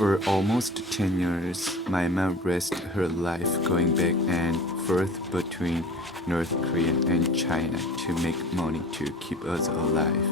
For almost 10 years, my mom risked her life going back and forth between North Korea and China to make money to keep us alive.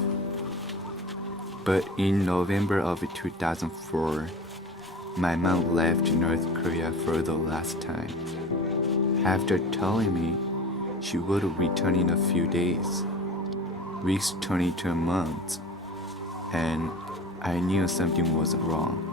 But in November of 2004, my mom left North Korea for the last time. After telling me she would return in a few days, weeks turned into months, and I knew something was wrong.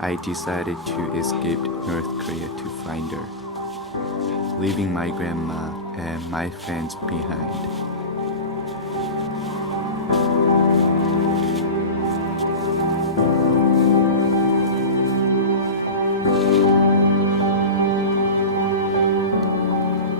I decided to escape North Korea to find her, leaving my grandma and my friends behind.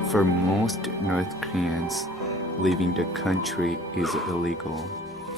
For most North Koreans, leaving the country is illegal.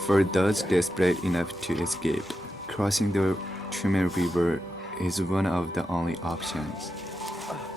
For those desperate enough to escape, crossing the Truman River is one of the only options,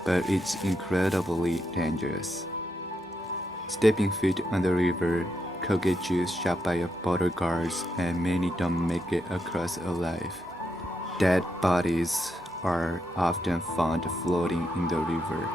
but it's incredibly dangerous. Stepping foot on the river could get you shot by border guards, and many don't make it across alive. Dead bodies are often found floating in the river.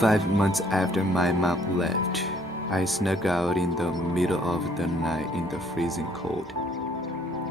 Five months after my mom left, I snuck out in the middle of the night in the freezing cold.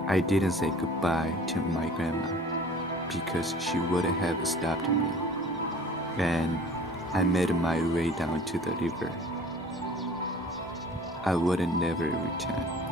I didn't say goodbye to my grandma because she would have stopped me, and I made my way down to the river. I would never return.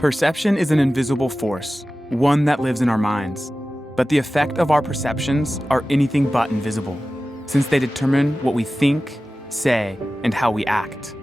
Perception is an invisible force, one that lives in our minds. But the effect of our perceptions are anything but invisible, since they determine what we think, say, and how we act.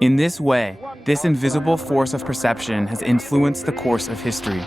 In this way, this invisible force of perception has influenced the course of history.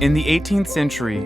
In the 18th century,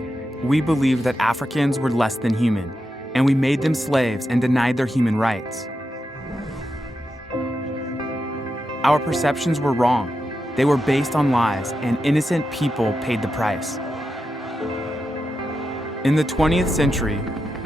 we believed that Africans were less than human, and we made them slaves and denied their human rights. Our perceptions were wrong. They were based on lies, and innocent people paid the price. In the 20th century,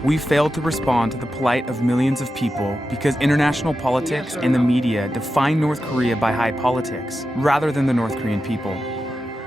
we failed to respond to the plight of millions of people because international politics and the media define North Korea by high politics rather than the North Korean people.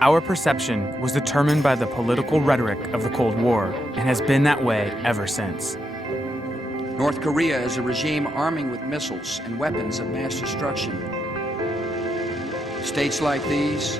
Our perception was determined by the political rhetoric of the Cold War and has been that way ever since. North Korea is a regime arming with missiles and weapons of mass destruction. States like these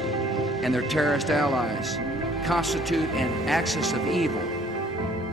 and their terrorist allies constitute an axis of evil,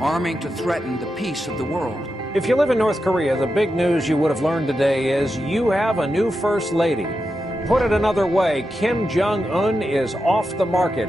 arming to threaten the peace of the world. If you live in North Korea, the big news you would have learned today is you have a new First Lady. Put it another way, Kim Jong-un is off the market.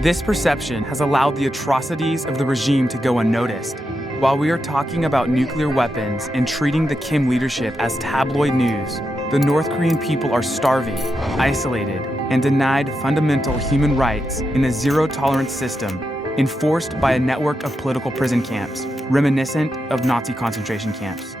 This perception has allowed the atrocities of the regime to go unnoticed. While we are talking about nuclear weapons and treating the Kim leadership as tabloid news, the North Korean people are starving, isolated, and denied fundamental human rights in a zero-tolerance system enforced by a network of political prison camps. reminiscent of Nazi concentration camps.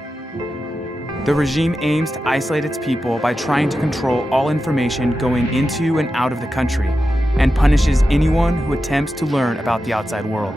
The regime aims to isolate its people by trying to control all information going into and out of the country, and punishes anyone who attempts to learn about the outside world.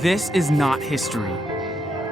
This is not history.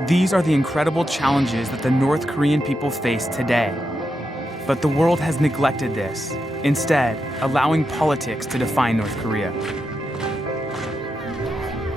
These are the incredible challenges that the North Korean people face today. But the world has neglected this, instead allowing politics to define North Korea.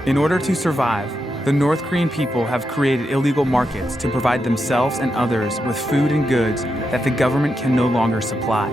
In order to survive, the North Korean people have created illegal markets to provide themselves and others with food and goods that the government can no longer supply.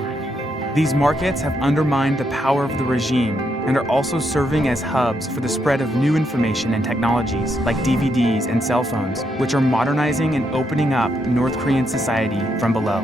These markets have undermined the power of the regime and are also serving as hubs for the spread of new information and technologies like DVDs and cell phones, which are modernizing and opening up North Korean society from below.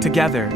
Together,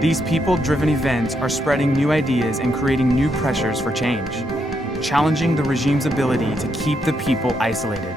these people-driven events are spreading new ideas and creating new pressures for change, challenging the regime's ability to keep the people isolated.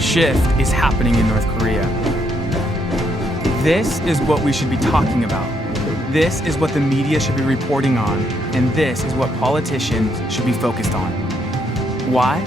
Shift is happening in North Korea. This is what we should be talking about. This is what the media should be reporting on, and this is what politicians should be focused on. Why?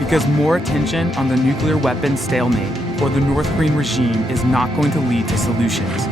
Because more attention on the nuclear weapons stalemate or the North Korean regime is not going to lead to solutions.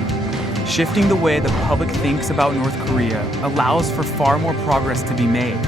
Shifting the way the public thinks about North Korea allows for far more progress to be made.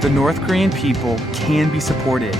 The North Korean people can be supported.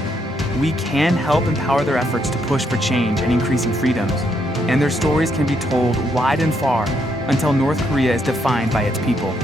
We can help empower their efforts to push for change and increasing freedoms, and their stories can be told wide and far until North Korea is defined by its people.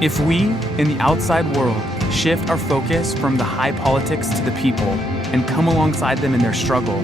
If we, in the outside world, shift our focus from the high politics to the people and come alongside them in their struggle,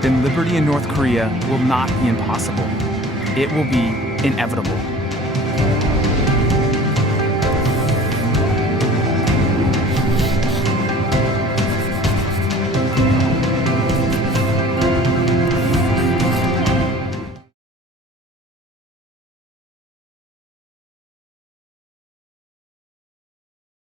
then liberty in North Korea will not be impossible. It will be inevitable.